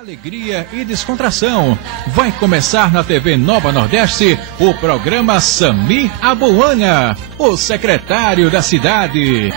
Alegria e descontração. Vai começar na TV Nova Nordeste o programa Samir Abuana, o secretário da cidade.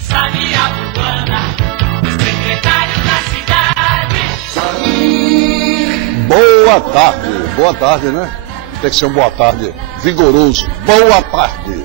Samir Abuana, o secretário da cidade. Samir. Boa tarde, né? Tem que ser um boa tarde vigoroso. Boa tarde.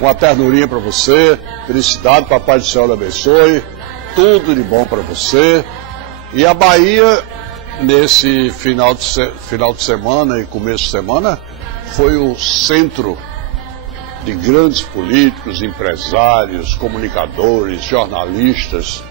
Uma ternurinha para você, felicidade, Papai do Céu lhe abençoe, tudo de bom para você. E a Bahia, nesse final de semana e começo de semana, foi o centro de grandes políticos, empresários, comunicadores, jornalistas,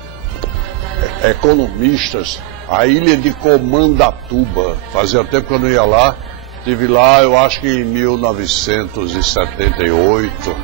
economistas. A ilha de Comandatuba, fazia tempo que eu não ia lá, estive lá, eu acho que em 1978,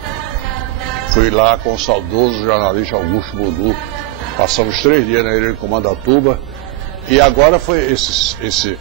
fui lá com o saudoso jornalista Augusto Bodu. Passamos 3 dias na ilha de Comandatuba e agora foi esse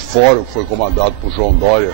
fórum que foi comandado por João Dória.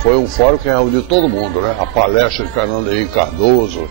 Foi um fórum que reuniu todo mundo, né? A palestra de Fernando Henrique Cardoso,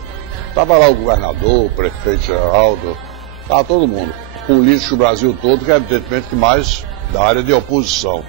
estava lá o governador, o prefeito Geraldo, estava todo mundo. Políticos do Brasil todo, que evidentemente que mais da área de oposição.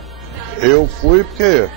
Eu fui porque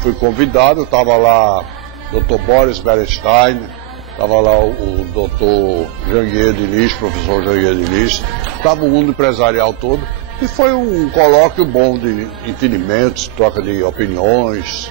fui convidado, estava lá Dr. Boris Berenstein, estava lá o doutor Janguier Diniz, professor Janguier Diniz, estava o mundo empresarial todo, e foi um colóquio bom de entendimentos, troca de opiniões,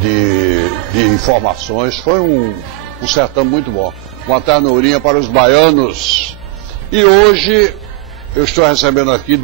de informações, foi um sertão muito bom, uma ternurinha para os baianos. E hoje eu estou recebendo aqui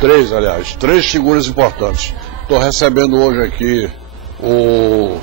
três figuras importantes. Estou recebendo hoje aqui o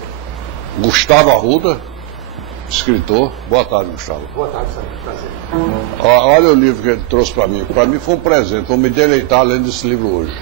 Gustavo Arruda, escritor. Boa tarde, Gustavo. Boa tarde, Samir. Prazer. Olha o livro que ele trouxe para mim. Para mim foi um presente. Vou me deleitar lendo esse livro hoje.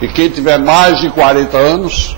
E quem tiver mais de 40 anos,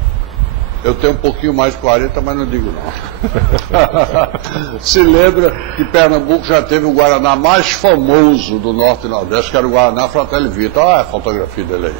eu tenho um pouquinho mais de 40, mas não digo não. Se lembra que Pernambuco já teve o Guaraná mais famoso do Norte e Nordeste, que era o Guaraná Fratelli Vita. Olha a fotografia dele aí.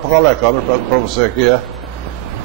Qual é a câmera para você aqui? É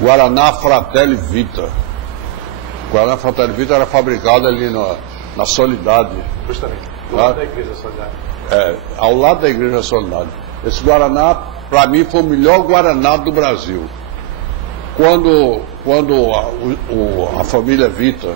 Guaraná Fratelli Vita. Guaraná Fratelli Vita era fabricado ali na Solidade. Justamente, do lado da Igreja Solidade. Ao lado da Igreja Solidade. Esse Guaraná, para mim, foi o melhor Guaraná do Brasil. Quando a família Vita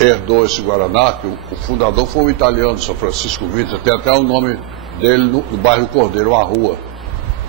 herdou esse Guaraná, que o fundador foi um italiano, São Francisco Vita, tem até o nome dele no bairro Cordeiro, uma rua.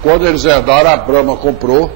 Quando eles herdaram, a Brahma comprou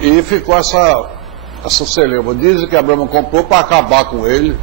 e ficou essa celeuma. Dizem que a Brahma comprou para acabar com ele,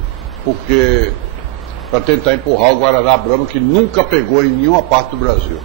para tentar empurrar o Guaraná Brahma, que nunca pegou em nenhuma parte do Brasil.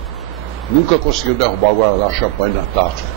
Nunca conseguiu derrubar o Guaraná Champanhe na Antártica.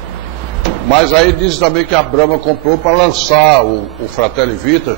Mas aí dizem também que a Brahma comprou para lançar o Fratelli Vita,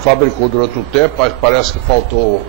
fabricou durante um tempo, mas parece que faltou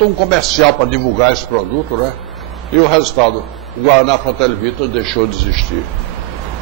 um comercial para divulgar esse produto, né? E o resultado, o Guaraná Fratelli Vita deixou de existir.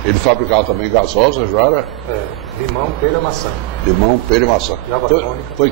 Ele fabricava também gasosas, já era? Limão, pera, maçã. Limão, pera e maçã. E água tônica. Foi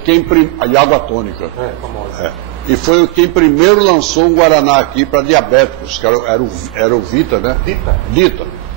a água tônica. Famosa. E foi quem primeiro lançou um Guaraná aqui para diabéticos, que era o Vita, né? Dita.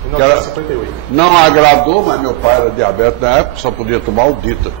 Em 1958. Não agradou, mas meu pai era diabético na época, só podia tomar o Dita.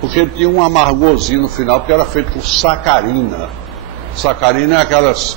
Porque ele tinha um amargorzinho no final, porque era feito com sacarina. Sacarina é aqueles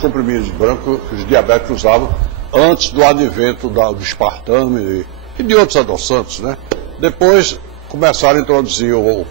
comprimidos brancos que os diabéticos usavam antes do advento do espartame e de outros adoçantes, né? Depois começaram a introduzir o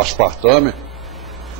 aspartame.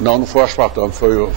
Não foi o aspartame, foi o...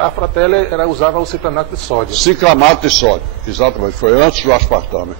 A Fratelli usava o ciclamato de sódio. Ciclamato de sódio, exatamente, foi antes do aspartame.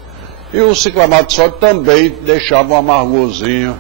E o ciclamato de sódio também deixava um amargorzinho,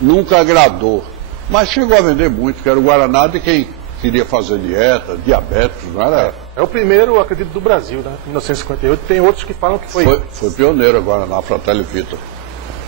nunca agradou. Mas chegou a vender muito, que era o Guaraná de quem queria fazer dieta, diabéticos, não era? É o primeiro, acredito, do Brasil, né? Em 1958. Tem outros que falam que foi... Foi pioneiro agora na Fratelli Vita.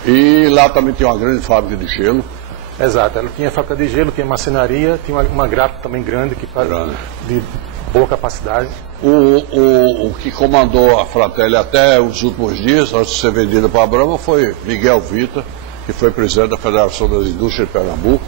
E lá também tinha uma grande fábrica de gelo. Exato, ela tinha fábrica de gelo, tinha marcenaria, tinha uma gráfica também grande, de boa capacidade. O que comandou a Fratelli até os últimos dias, antes de ser vendida para a Brahma, foi Miguel Vita, que foi presidente da Federação das Indústrias de Pernambuco.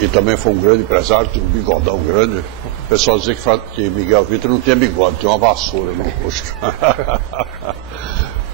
E também foi um grande empresário, tinha um bigodão grande. O pessoal dizia que Miguel Vita não tinha bigode, tinha uma vassoura no rosto.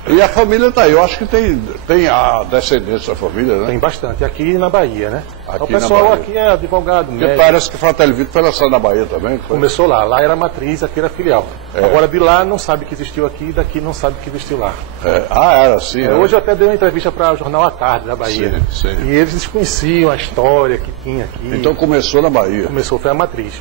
E a família está aí, eu acho que tem a descendência da família, né? Tem bastante, aqui na Bahia, né? Aqui o pessoal na Bahia. aqui é advogado, Porque médico. parece que Fratelli Vita foi lançado na Bahia também. Foi? Começou lá era matriz, aqui era filial. É. Agora de lá não sabe que existiu aqui, daqui não sabe que existiu lá. É. Ah, era assim. Era. Hoje eu até dei uma entrevista para o Jornal à Tarde da Bahia. Sim, sim. E eles desconheciam a história que tinha aqui. Então começou na Bahia. Começou, foi a matriz.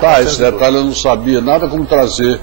Tá, esse detalhe eu não sabia nada como trazer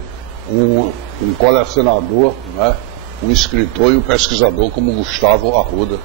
um colecionador, né? Um escritor e um pesquisador como Gustavo Arruda,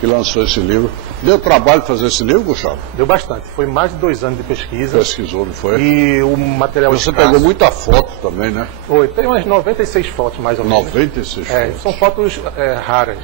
que lançou esse livro. Deu trabalho fazer esse livro, Gustavo? Deu bastante. Foi mais de 2 anos de pesquisa. Pesquisou, não foi? E o material Você escasso. pegou muita foto também, né? Foi, tem umas 96 fotos mais ou menos. 96 É, fotos. são fotos raras.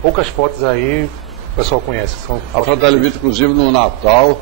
Poucas fotos aí o pessoal conhece. São A fotos Fratelli Vita, inclusive, no Natal,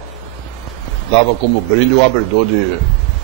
dava como brinde o abridor de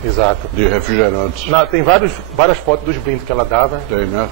Exato. refrigerantes. Tem várias fotos dos brindes que ela dava. Tem, né?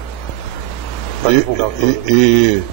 Pra divulgar o produto.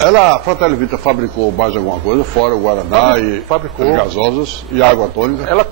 A Fratelli Vita fabricou mais alguma coisa, fora o Guaraná Fabricou. as gasosas e a água tônica. Ela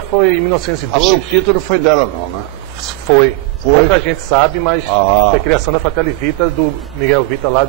foi em A 1902. subtítulo não foi dela não, né? Foi. Foi? Pouca gente sabe, mas Ah. foi criação da Fratelli Vita, do Miguel Vita lá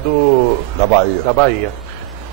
Da Bahia. da Bahia.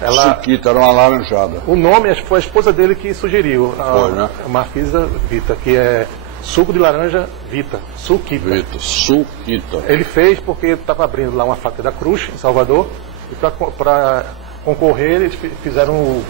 Ela, Suquita, era uma laranjada. o nome acho que foi a esposa dele que sugeriu. Foi, né? A Marfisa Vita, que é suco de laranja Vita, Suquita. Vita, Suquita. Ele fez porque estava abrindo lá uma fábrica da Cruz, em Salvador, e para concorrer eles fizeram o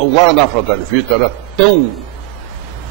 O Guaraná Fratelli Vita era tão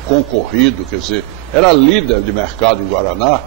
concorrido, quer dizer, era líder de mercado em Guaraná.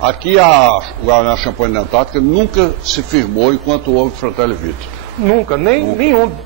Aqui o Guaraná Champanhe da Antártica nunca se firmou enquanto houve Fratelli Vita. Nunca, nenhum,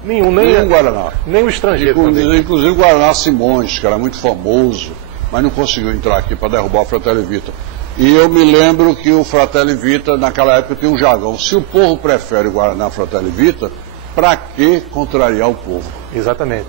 Nenhum Guaraná. nem o estrangeiro também. Inclusive o Guaraná Simões, que era muito famoso, mas não conseguiu entrar aqui para derrubar o Fratelli Vita. E eu me lembro que o Fratelli Vita, naquela época, tinha um jargão. Se o povo prefere o Guaraná Fratelli Vita, para que contrariar o povo? Exatamente.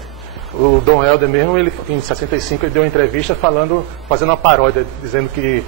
O Dom Helder mesmo, ele, em 65, ele deu uma entrevista fazendo uma paródia, dizendo que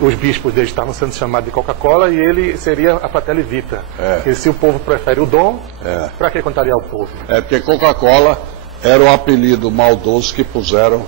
os bispos deles estavam sendo chamados de Coca-Cola e ele seria a Fratelli Vita. É. E se o povo prefere o Dom, É. para que contrariar o povo? É porque Coca-Cola era o apelido maldoso que puseram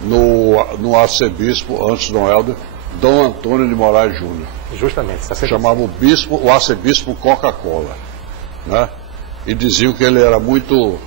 no arcebispo, antes do Dom Helder, Dom Antônio de Moraes Júnior. Justamente. 65. Chamava o arcebispo Coca-Cola, né? E diziam que ele era muito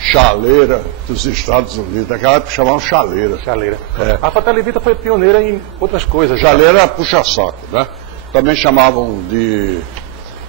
chaleira dos Estados Unidos. Naquela época chamavam chaleira. Chaleira. É. A Fratelli Vita foi pioneira em outras coisas. Chaleira era puxa-saco, né? Também chamavam de...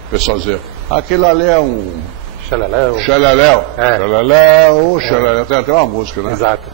O pessoal dizia, aquele ali é um... Xeleléu. Xeleléu. É. Xeleléu, xeleléu. Tem até uma música, né? Exato.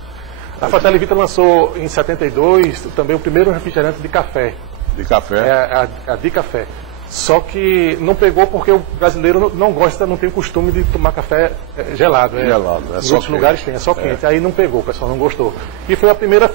A Fratelli Vita lançou em 72 também o primeiro refrigerante de café. De café. É a de café. Só que não pegou porque o brasileiro não gosta, não tem o costume de tomar café gelado. Gelado, é em só outros quente. lugares tem, é só quente. Aí não pegou, o pessoal não gostou. E foi a primeira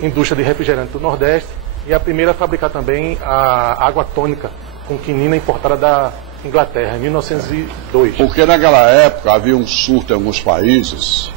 indústria de refrigerante do Nordeste e a primeira a fabricar também a água tônica com quinina importada da Inglaterra, em 1902. Porque naquela época havia um surto em alguns países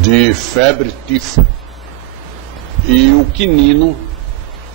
de febre tifo. E o quinino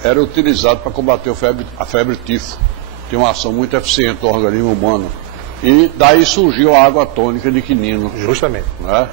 era utilizado para combater a febre tifo. Tinha uma ação muito eficiente no organismo humano. E daí surgiu a água tônica de quinino, Justamente. né?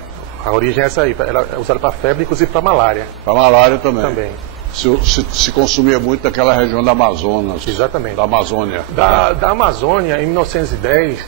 A origem é essa aí. Ela é usada para febre, inclusive para malária. Para malária também. Também. Se consumia muito daquela região da Amazonas. Exatamente. Da Amazônia. Da Amazônia, em 1910,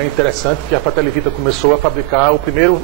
é interessante que a Fratelli Vita começou a fabricar o primeiro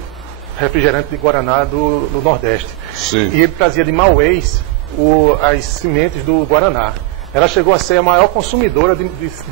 refrigerante de Guaraná do Nordeste. Sim. E ele trazia de Maués as sementes do Guaraná. Ela chegou a ser a maior consumidora de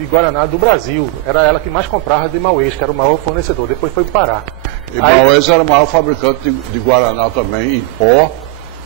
Guaraná do Brasil. Era ela que mais comprava de Maués, que era o maior fornecedor. Depois foi parar. E Maués era o maior fabricante de Guaraná também, em pó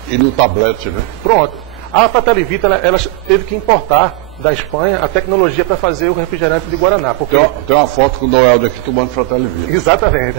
e no tablete, né? Pronto. A Fratelli Vita, ela teve que importar da Espanha a tecnologia para fazer o refrigerante de Guaraná. Porque... Tem uma foto com o Noel aqui tomando Fratelli Vita. Exatamente.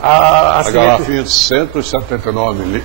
A semente- garrafinha de 179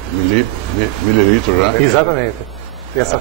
mililitros, né? Exatamente. Tem essa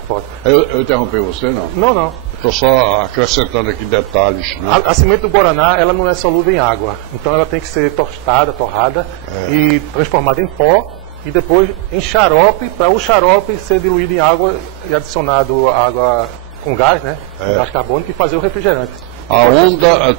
foto. Eu interrompi você, não? Não. Estou só acrescentando aqui detalhes, né? A semente do Guaraná, ela não é solúvel em água. Então ela tem que ser tostada, torrada e transformada em pó e depois em xarope, para o xarope ser diluído em água e adicionado água com gás, né? Gás carbônico e fazer o refrigerante.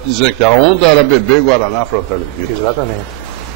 Dizer que a onda era beber Guaraná Fratelli Vita. Exatamente.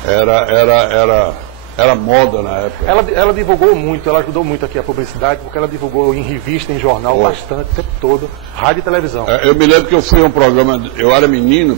Era Era moda na época. Ela divulgou muito, ela ajudou muito aqui a publicidade, porque ela divulgou em revista, em jornal, bastante, o tempo todo, rádio e televisão. Eu me lembro que eu fui a um programa, eu era menino,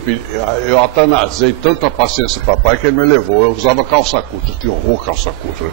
eu atanazei tanta paciência do papai que ele me levou. Eu usava calça curta, tinha horror calça curta.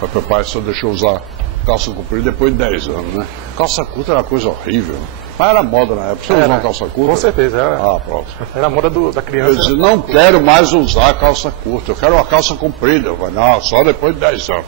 Mas papai só deixou usar calça comprida depois de 10 anos, né? Calça curta era uma coisa horrível. Mas era moda na época. Você usava uma calça curta? Com certeza, era. Ah, pronto. Era a moda da criança. Eu disse, não quero mais usar calça curta, eu quero uma calça comprida. Eu falei, não, só depois de 10 anos.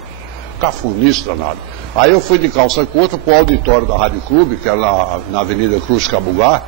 Cafunice danado. Aí eu fui de calça curta para o auditório da Rádio Clube, que era na Avenida Cruz Cabugá,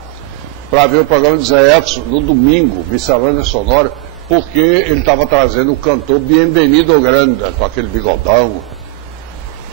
para ver o programa de Zé Edson no domingo, Miscelânea Sonora, porque ele estava trazendo o cantor Bienvenido Grande, com aquele bigodão.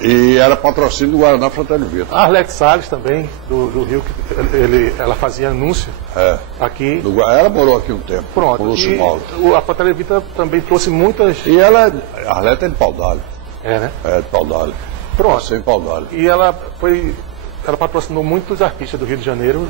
E era patrocínio do Guaraná Fratelli Vita. A Arlete Salles também, do Rio, ela fazia anúncio aqui. Ela morou aqui um tempo. Pronto. Com o Lúcio Mauro. A Fratelli Vita também trouxe muitas. E a Arlete é de Pau d'Alho. Né? É, de Pau d'Alho. Pronto. Sem Pau d'Alho. E ela patrocinou muitos artistas do Rio de Janeiro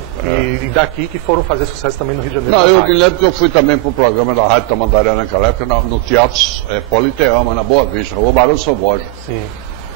e daqui que foram fazer sucesso também no Rio de Janeiro. Não, eu me lembro que eu fui também para o programa da Rádio Tamandaré naquela época, no Teatro Politeama, na Boa Vista, Rua Barão do São Borja. Sim.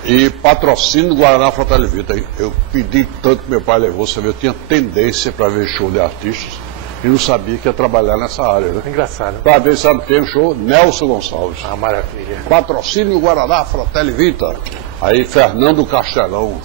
E patrocínio do Guaraná Fratelli Vita. Eu pedi tanto que meu pai levou, você vê, eu tinha tendência para ver show de artistas e não sabia que ia trabalhar nessa área, né? Engraçado. Para ver, sabe quem? O show? Nelson Gonçalves. Ah, maravilha. Patrocínio Guaraná Fratelli Vita. Aí Fernando Castelão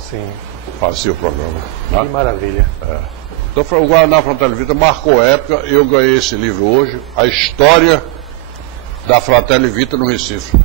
fazia o programa. Né? Que maravilha. Então o Guaraná Fratelli Vita marcou época. Eu ganhei esse livro hoje, A História da Fratelli Vita no Recife.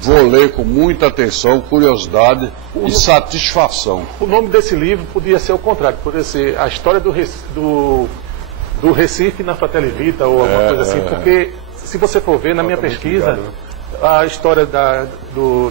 Vou ler com muita atenção, curiosidade e satisfação. O nome desse livro podia ser o contrário, poderia ser A História do Recife na Fratelli Vita ou alguma coisa assim, porque se você for ver na minha pesquisa, a história da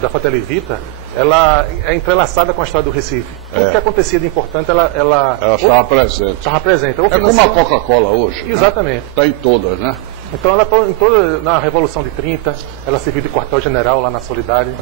Fratelli Vita, ela é entrelaçada com a história do Recife. Tudo que acontecia de importante, ela estava presente. Estava presente. É como a Coca-Cola hoje. Exatamente. Está em todas, né? Então ela na Revolução de 30, ela serviu de quartel-general lá na Solidária.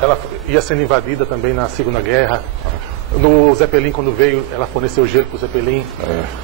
Ela ia sendo invadida também na Segunda Guerra. No Zeppelin, quando veio, ela forneceu gelo para o Zeppelin.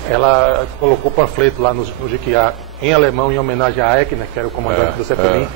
Ela colocou panfleto lá no Jequiá, em alemão, em homenagem a Eckner, que era o comandante do Zeppelin.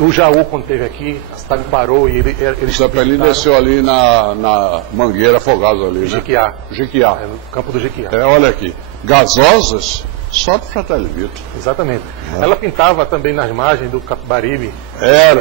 O Jaú, quando esteve aqui, a cidade parou e eles o Zeppelin desceu ali na Mangueira Afogado ali, Jequiá. Jequiá. No campo do Jequiá. Olha aqui, gasosas, só de Fratelli Vita. Exatamente. Ela pintava também nas margens do Capibaribe.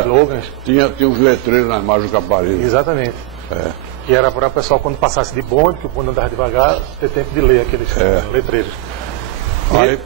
Slogans. Tinha uns letreiros nas margens do Capibaribe. Exatamente. Que era para o pessoal, quando passasse de bonde, que o bonde andava devagar, ter tempo de ler aqueles letreiros.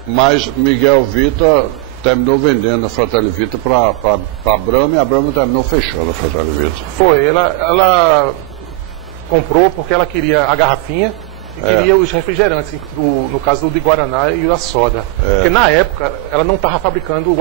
Mas Miguel Vita terminou vendendo a Fratelli Vita para a Brahma, e a Brahma terminou fechando a Fratelli Vita. Foi, ela comprou porque ela queria a garrafinha e queria os refrigerantes, no caso do de Guaraná e da soda. Porque na época ela não estava fabricando o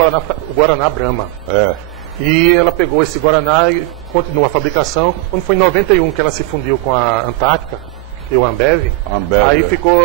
Guaraná Brahma. E ela pegou esse Guaraná e continuou a fabricação. Quando foi em 91 que ela se fundiu com a Antártica, e o Ambev, aí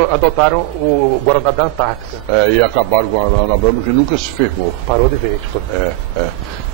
adotaram o Guaraná da Antártica. E acabaram com o Guaraná Brahma, que nunca se firmou. Parou de ver.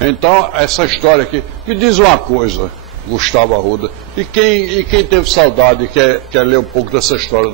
Então, essa história aqui, me diz uma coisa, Gustavo Arruda, e quem teve saudade e quer ler um pouco dessa história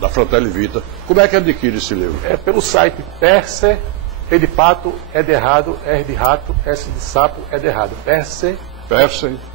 da Fratelli Vita, como é que adquire esse livro? É pelo site Perse, P de pato, E de errado, R de rato, S de sapo, E de errado.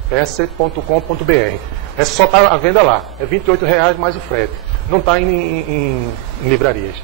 Perse.com.br. É só estar à venda lá. É R$ 28,00 mais o frete. Não está em livrarias.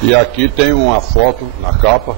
E aqui tem uma foto na capa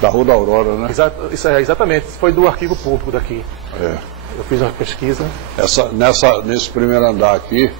da Rua da Aurora, né? Exatamente. Isso foi do arquivo público daqui. Eu fiz uma pesquisa. Nesse primeiro andar aqui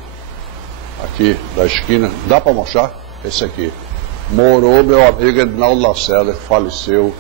da esquina, dá para mostrar? Esse aqui. Morou meu amigo Edinaldo Lacerda, que faleceu.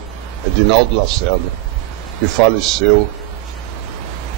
Edinaldo Lacerda, que faleceu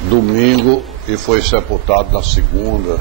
domingo e foi sepultado na segunda.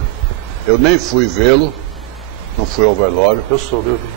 Eu nem fui vê-lo, não fui ao velório. Eu soube, eu vi.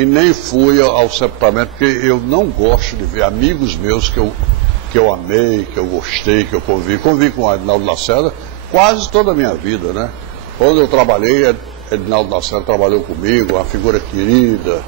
E nem fui ao sepultamento, porque eu não gosto de ver amigos meus que eu amei, que eu gostei, que eu convivi com o Edinaldo Lacerda quase toda a minha vida, né? Quando eu trabalhei, Edinaldo Lacerda trabalhou comigo, uma figura querida,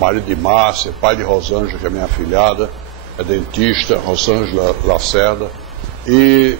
marido de Márcia, pai de Rosângela, que é minha afilhada, é dentista, Rosângela Lacerda. E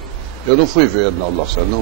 eu não fui ver Edinaldo Lacerda.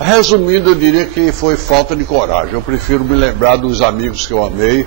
Resumindo, eu diria que foi falta de coragem. Eu prefiro me lembrar dos amigos que eu amei,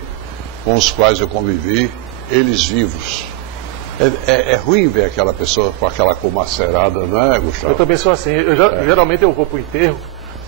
com os quais eu convivi, eles vivos. É ruim ver aquela pessoa com aquela cor macerada, não é, Gustavo? Eu também sou assim. Geralmente eu vou para o enterro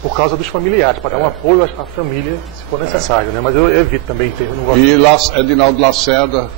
por causa dos familiares, para dar um apoio à família, se for necessário, né? Mas eu evito também enterro. Não gosto. E Edinaldo Lacerda,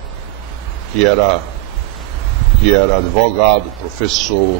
que era advogado, professor,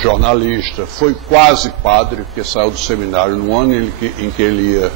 jornalista, foi quase padre, porque saiu do seminário no ano em que ele ia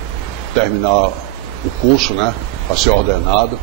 terminar o curso, né, para ser ordenado.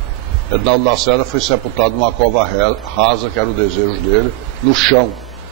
Edinaldo Lacerda foi sepultado numa cova rasa, que era o desejo dele, no chão.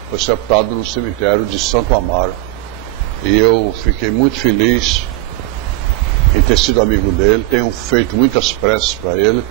Foi sepultado no cemitério de Santo Amaro. E eu fiquei muito feliz em ter sido amigo dele, tenho feito muitas preces para ele,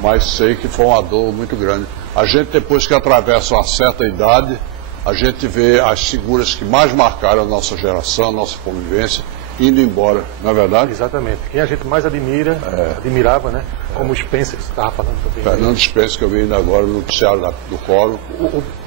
mas sei que foi uma dor muito grande. A gente, depois que atravessa uma certa idade, a gente vê as figuras que mais marcaram a nossa geração, a nossa convivência, indo embora, não é verdade? Exatamente. Quem a gente mais admirava, né? Como o Spencer, que você estava falando também. Fernando Spencer, que eu vi ainda agora no noticiário do Coro,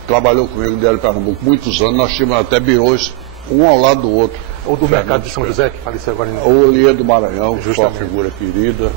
trabalhou comigo no Diário de Pernambuco muitos anos, nós tínhamos até birôs, um ao lado do outro. Ou do Mercado de São José, que faleceu agora. Ou o Lia do Maranhão, que foi uma figura querida.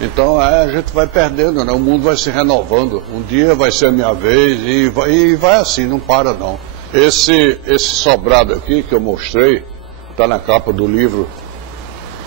Então a gente vai perdendo, né? O mundo vai se renovando. Um dia vai ser a minha vez e vai assim, não para não. Esse sobrado aqui que eu mostrei, está na capa do livro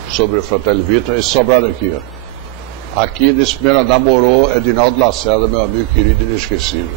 sobre o Fratelli Vita, esse sobrado aqui, ó. Aqui nesse primeiro andar morou Edinaldo Lacerda, meu amigo querido e inesquecível.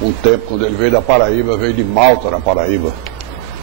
Um tempo, quando ele veio da Paraíba, veio de Malta, na Paraíba.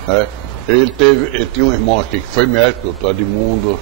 Né? Ele tinha um irmão aqui que foi médico, doutor Edmundo.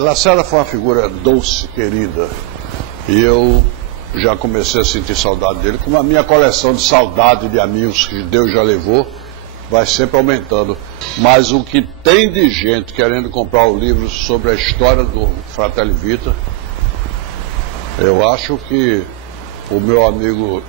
Lacerda foi uma figura doce, querida. E eu já comecei a sentir saudade dele, como a minha coleção de saudade de amigos que Deus já levou vai sempre aumentando. Mas o que tem de gente querendo comprar o livro sobre a história do Fratelli Vita, eu acho que o meu amigo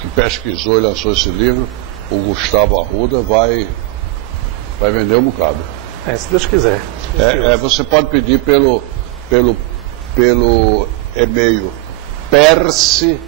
que pesquisou e lançou esse livro, o Gustavo Arruda, vai vender um bocado. Se Deus quiser. Você pode pedir pelo e-mail Perse,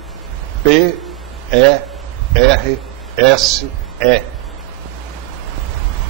P-E-R-S-E.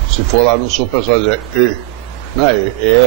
Se for lá no sul, o pessoal vai dizer E. Não é E, é.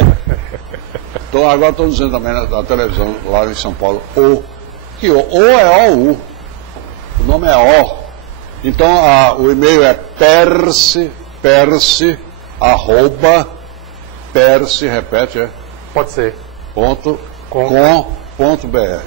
Então agora estão dizendo também na televisão, lá em São Paulo, O. Que O é O-U. O nome é O. Então o e-mail é Perse, repete, Pode ser. .com.br.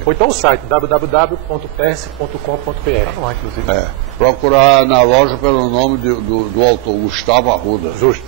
Ou então o site www.perse.com.br. Lá, inclusive. Procurar na loja pelo nome do autor, Gustavo Arruda. Justo.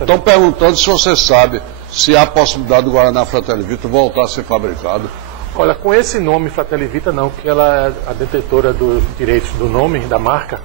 Estão perguntando se você sabe se há possibilidade do Guaraná Fratelli Vita voltar a ser fabricado. Olha, com esse nome Fratelli Vita não, porque ela é a detentora dos direitos do nome, da marca.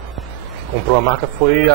Comprou a marca foi,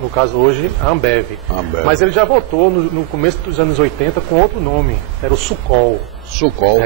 no caso hoje, a Ambev. Mas ele já voltou no começo dos anos 80 com outro nome, era o Sucol. Sucol?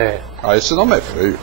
Esse nome é feio.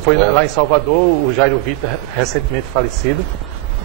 Foi lá em Salvador, o Jairo Vita, recentemente falecido,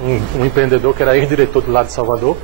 um empreendedor que era ex-diretor do lado de Salvador.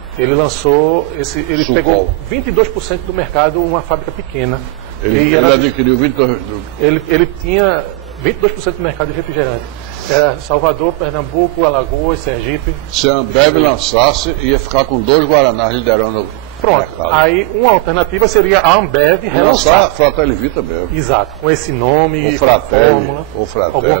Ele lançou, ele Sucol. pegou 22% do mercado, uma fábrica pequena. Ele adquiriu 22%. Ele tinha 22% do mercado de refrigerante. Era Salvador, Pernambuco, Alagoas, Sergipe. Se a Ambev lançasse, ia ficar com 2 Guaranás liderando o mercado. Aí uma alternativa seria a Ambev relançar a Fratelli Vita mesmo. Exato, com esse nome, o Fratelli, com fórmula, alguma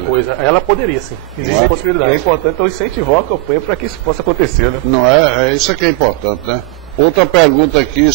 coisa. Ela poderia sim, existe possibilidade. É importante então incentivar a campanha para que isso possa acontecer, né? Não isso aqui é importante, né? Outra pergunta aqui,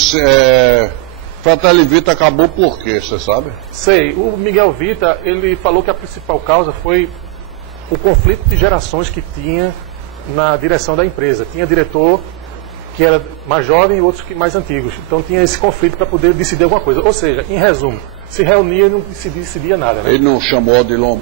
Fratelli Vita acabou por quê, você sabe? Sei, o Miguel Vita, ele falou que a principal causa foi o conflito de gerações que tinha na direção da empresa. Tinha diretor que era mais jovem e outros que mais antigos. Então tinha esse conflito para poder decidir alguma coisa. Ou seja, em resumo, se reunia e não decidia nada. Né? Ele não chamou Odilon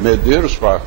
Medeiros para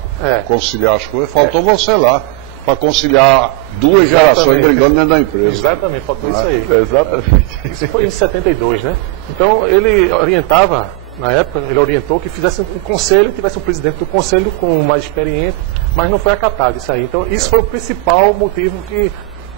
conciliar as coisas. Faltou você lá para conciliar duas gerações brigando dentro da empresa. Exatamente, faltou isso aí. Exatamente. Isso foi em 72, né? Então ele orientava, na época, ele orientou que fizesse um conselho, tivesse um presidente do conselho com mais experiente, mas não foi acatado isso aí. Então isso foi o principal motivo que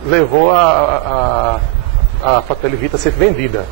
levou a Fratelli Vita a ser vendida.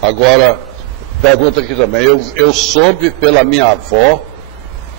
Agora, pergunta aqui também, eu soube pela minha avó,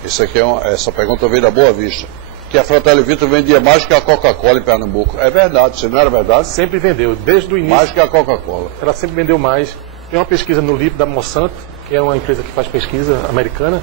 essa pergunta veio da Boa Vista, que a Fratelli Vita vendia mais que a Coca-Cola em Pernambuco. É verdade, se não era verdade? Sempre vendeu, desde o início. Mais que a Coca-Cola. Ela sempre vendeu mais. Tem uma pesquisa no livro da Monsanto, que é uma empresa que faz pesquisa americana,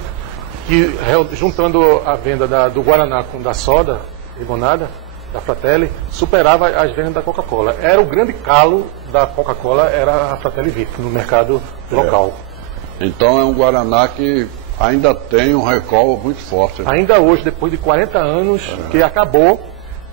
que juntando a venda do Guaraná com da soda, limonada, da Fratelli, superava as vendas da Coca-Cola. Era o grande calo da Coca-Cola, era a Fratelli Vita, no mercado local. Então é um Guaraná que ainda tem um recall muito forte. Ainda hoje, depois de 40 anos que acabou,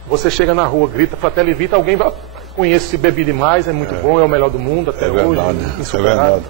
você chega na rua, grita Fratelli Vita, alguém vai conhecer, bebi demais, é muito bom, é o melhor do mundo até hoje. É verdade.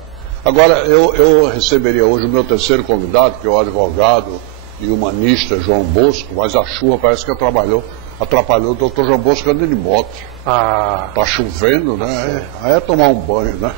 Agora, eu receberia hoje o meu terceiro convidado, que é o advogado e humanista João Bosco, mas a chuva parece que atrapalhou o doutor João Bosco andando de moto. Tá chovendo, né? Aí é tomar um banho, né?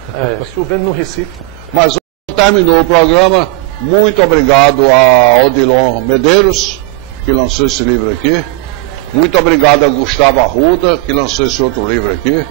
Chovendo no Recife. Mas terminou o programa. Muito obrigado a Odilon Medeiros, que lançou esse livro aqui. Muito obrigado a Gustavo Arruda, que lançou esse outro livro aqui.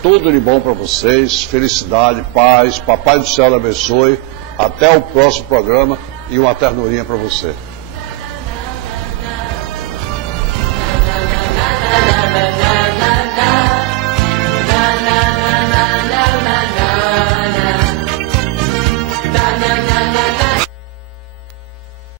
Tudo de bom para vocês, felicidade, paz, Papai do Céu abençoe. Até o próximo programa e uma ternurinha para você.